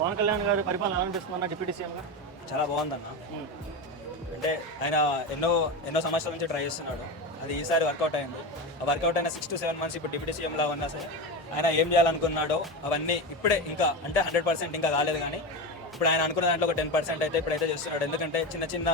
పవన్ కళ్యాణ్ గారి పరిపాలన ఎలా అనిపిస్తుందన్న డిప్యూటీ సీఎంగా? చాలా బాగుందన్న. అంటే ఆయన ఎన్నో సంవత్సరాల నుంచి ట్రై చేస్తున్నాడు. అది ఈసారి వర్కౌట్ అయింది. ఆ వర్కౌట్ అయిన 6 to 7 months ఇప్పుడు డిప్యూటీ సీఎంలా ఉన్నా సరే ఆయన ఏం చేయాలనుకున్నాడో అవన్నీ ఇప్పుడే ఇంకా అంటే 100% ఇంకా కాలేదు, కానీ ఇప్పుడు ఆయన అనుకున్న దాంట్లో ఒక 10% అయితే ఇప్పుడైతే చేస్తున్నాడు. ఎందుకంటే చిన్న చిన్న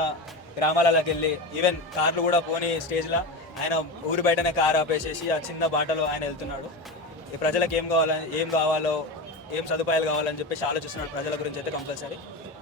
గ్రామాలలోకి వెళ్ళి ఈవెన్ కార్లు కూడా పోని స్టేజ్లో ఆయన ఊరి బయటనే కారు ఆపేసేసి ఆ చిన్న బాటలో ఆయన వెళ్తున్నాడు. ఈ ప్రజలకు ఏం కావాలో ఏం సదుపాయాలు కావాలని చెప్పేసి ఆలోచిస్తున్నాడు ప్రజల గురించి అయితే కంపల్సరీ.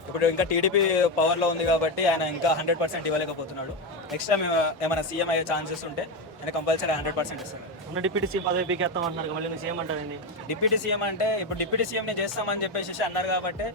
ఇప్పుడు ఇంకా టీడీపీ పవర్లో ఉంది కాబట్టి ఆయన ఇంకా 100% ఇవ్వలేకపోతున్నాడు. నెక్స్ట్ టైం ఏమైనా సీఎం అయ్యే ఛాన్సెస్ ఉంటే ఆయన కంపల్సరీ 100% ఇస్తారు. ఉన్న డిప్యూటీ సీఎం పదవి పీకేస్తాం అంటున్నారు, మళ్ళీ సీఎం అంటారండి. డిప్యూటీ సీఎం అంటే ఇప్పుడు డిప్యూటీ సీఎంని చేస్తామని చెప్పేసి అన్నారు కాబట్టి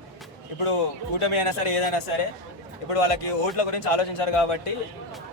ఇప్పుడు కూటమి అయినా సరే ఏదైనా సరే ఇప్పుడు వాళ్ళకి ఓట్ల గురించి ఆలోచించారు కాబట్టి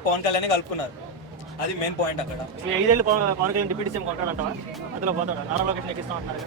పవన్ కళ్యాణ్ కలుపుకున్నారు. అది మెయిన్ పాయింట్ అక్కడ. 5 ఏళ్ళు పవన్ కళ్యాణ్ డిప్యూటీ సీఎం కొంటాడంటావా? అందులో పోతాడు, నారా లోకేష్ ఎక్కిస్తాం అంటున్నారు.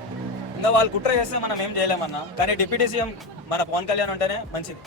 ఇంకా వాళ్ళు కుట్ర చేస్తే మనం ఏం చేయలేమన్నా, కానీ డిప్యూటీ సీఎం మన పవన్ కళ్యాణ్ ఉంటేనే మంచిది.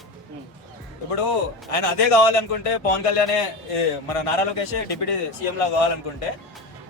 ఇప్పుడు ఆయన అదే కావాలనుకుంటే పవన్ కళ్యాణే మన నారా లోకేష్ డిప్యూటీ సీఎంలా కావాలనుకుంటే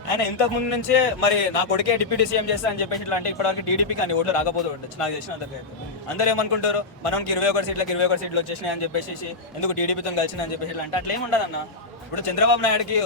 ఆయన ఇంతకు ముందు నుంచే మరి నా కొడుకే డిప్యూటీ సీఎం చేస్తా అని చెప్పేసి ఇట్లా అంటే ఇప్పటివరకు టీడీపీ కానీ ఓట్లు రాకపోతే ఉండొచ్చు నాకు తెలిసినంతకైతే. అందరూ ఏమనుకుంటారు మనకి 21 సీట్లు వచ్చేసినాయి అని చెప్పేసి ఎందుకు టీడీపీతో కలిసిన అని చెప్పేసి ఇట్లా అంటే అట్లా ఏమి ఉండదు అన్న. ఇప్పుడు చంద్రబాబు నాయుడుకి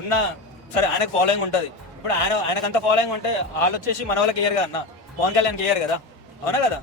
ఉన్న సరే ఆయనకు ఫాలోయింగ్ ఉంటుంది. ఇప్పుడు ఆయనకంత ఫాలోయింగ్ ఉంటే వాళ్ళు వచ్చేసి మన వాళ్ళకి వేయరు కదా అన్న, పవన్ కళ్యాణ్కి వేయరు కదా, అవునా కదా,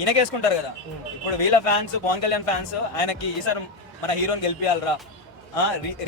ఈయనకేసుకుంటారు కదా. ఇప్పుడు వీళ్ళ ఫ్యాన్స్ పవన్ కళ్యాణ్ ఫ్యాన్స్ ఆయనకి ఈసారి మన హీరోని గెలిపియాలరా,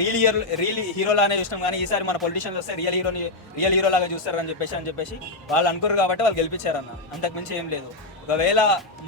రియల్ హీరోలానే చూస్తాం కానీ ఈసారి మన పొలిటీషియన్స్ వస్తే రియల్ హీరోలాగా చూస్తారు అని చెప్పేసి వాళ్ళు అనుకున్నారు కాబట్టి వాళ్ళు గెలిపించారన్న, అంతకుమించి ఏం లేదు. ఒకవేళ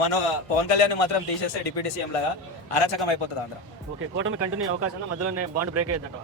మన పవన్ కళ్యాణ్ మాత్రం తీసేస్తే డిప్యూటీ సీఎం లాగా అరాచకం అయిపోతుంది ఆంధ్ర. ఓకే, కూటమి కంటిన్యూ అవకాశం మధ్యలోనే బాండ్ బ్రేక్ అయ్యిందంట.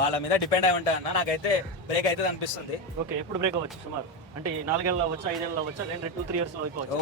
వాళ్ళ మీద డిపెండ్ అయి ఉంటాయి అన్న, నాకైతే బ్రేక్ అవుతుంది అనిపిస్తుంది. ఓకే, ఎప్పుడు బ్రేక్ అవ్వచ్చు సుమారు? అంటే 4 ఏళ్ళు అవ్వచ్చు, 5 ఏళ్ళు అవ్వచ్చు, లేదా 2-3 years అయిపోవచ్చు?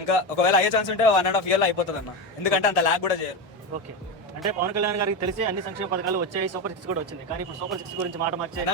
ఇంకా ఒకవేళ అయ్యే ఛాన్స్ ఉంటే 1.5 year అయిపోతుంది అన్న, ఎందుకంటే అంత ల్యాగ్ కూడా చేయరు. ఓకే, అంటే పవన్ కళ్యాణ్ గారికి తెలిసి అన్ని సంక్షేమ పథకాలు వచ్చాయి, సూపర్ 6 కూడా వచ్చింది, కానీ ఇప్పుడు సూపర్ 6 గురించి మాట మార్చే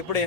ఇప్పుడు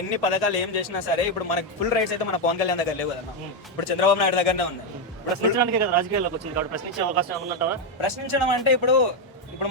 ఎన్ని పథకాలు ఏం చేసినా సరే ఇప్పుడు మనకి ఫుల్ రైట్స్ అయితే మన పవన్ కళ్యాణ్ దగ్గర లేవు కదా. ఇప్పుడు చంద్రబాబు నాయుడు దగ్గరనే ఉన్నాయి. ప్రశ్నించడానికే కదా రాజకీయాల్లోకి వచ్చింది కాబట్టి ప్రశ్నించే అవకాశం ఉందంటారా? ప్రశ్నించడం అంటే ఇప్పుడు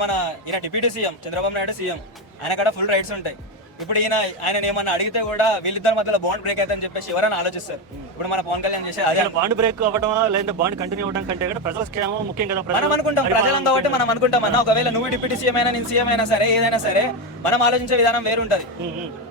మన ఈయన deputy CM Chandrababu Naidu CM, ఆయన కూడా ఫుల్ రైట్స్ ఉంటాయి. ఇప్పుడు ఆయన ఏమన్నా అడిగితే కూడా వీళ్ళిద్దరి మధ్యలో బాండ్ బ్రేక్ అవుతుందని చెప్పేసి ఎవరైనా ఆలోచిస్తారు. ఇప్పుడు మన పవన్ కళ్యాణ్ చేసే అదే బాండ్ బ్రేక్ అవ్వడం లేదా బాండ్ కంటిన్యూ అవ్వడం కంటే కూడా ప్రజల క్షేమం ముఖ్యం కదా. మనం అనుకుంటాం ప్రజలం కాబట్టి మనం అనుకుంటాం అన్న, ఒకవేళ నువ్వు డిప్యూటీ సీఎం అయినా నేను సీఎం అయినా సరే ఏదైనా సరే మనం ఆలోచించే విధానం వేరుంటది.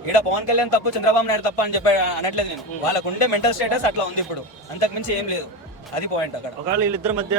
ఇక్కడ పవన్ కళ్యాణ్ తప్పు చంద్రబాబు నాయుడు తప్పు అని చెప్పి అనట్లేదు నేను, వాళ్ళకు ఉండే మెంటల్ స్టేటస్ అట్లా ఉంది ఇప్పుడు, అంతకు మించి ఏం లేదు. అది పాయింట్ అక్కడ. ఒకవేళ వీళ్ళిద్దరి మధ్య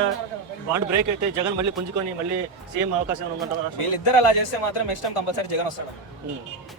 బాండ్ బ్రేక్ అయితే జగన్ మళ్ళీ పుంజుకొని మళ్ళీ సీఎం అవకాశం ఉందంటారా? వీళ్ళిద్దరు అలా చేస్తే మాత్రం నెక్స్ట్ టైం కంపల్సరీ జగన్ వస్తాడు.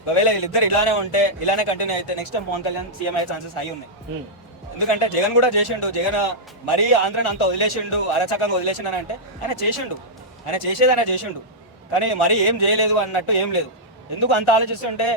ఒకవేళ వీళ్ళిద్దరు ఇలానే కంటిన్యూ అయితే next time Pawan Kalyan CM అయ్యే ఛాన్సెస్ అయి ఉన్నాయి. ఎందుకంటే జగన్ కూడా చేసిండు, జగన్ మరీ ఆంధ్రాని అంత వదిలేసిండు, అరచకంగా వదిలేసిండు అని అంటే ఆయన చేసిండు, కానీ మరీ ఏం చేయలేదు అన్నట్టు ఏం లేదు. ఎందుకు అంత ఆలోచిస్తుంటే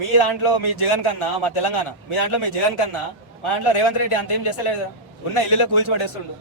మీ దాంట్లో మీ జగన్ కన్నా మా తెలంగాణ, మీ దాంట్లో మీ జగన్ కన్నా మా దాంట్లో రేవంత్ రెడ్డి అంత ఏం చేస్తలేదు కదా, ఉన్న ఇల్లులో కూల్చిపడేస్తుండు.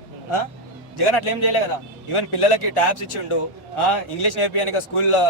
జగన్ అట్లా ఏం చేయలే కదా. ఈవెన్ పిల్లలకి ట్యాబ్స్ ఇచ్చిండు, ఇంగ్లీష్ నేర్పియానికి స్కూల్లో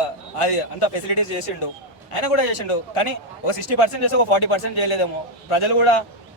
అది అంత ఫెసిలిటీస్ చేసిండు, ఆయన కూడా చేసిండు. కానీ ఒక 60% చేస్తే ఒక 40% చేయలేదేమో. ప్రజలు కూడా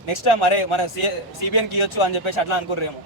నెక్స్ట్ టైం మరే మన సిబిఎన్కి ఇవ్వచ్చు అని చెప్పేసి అట్లా అనుకుర్రేమో.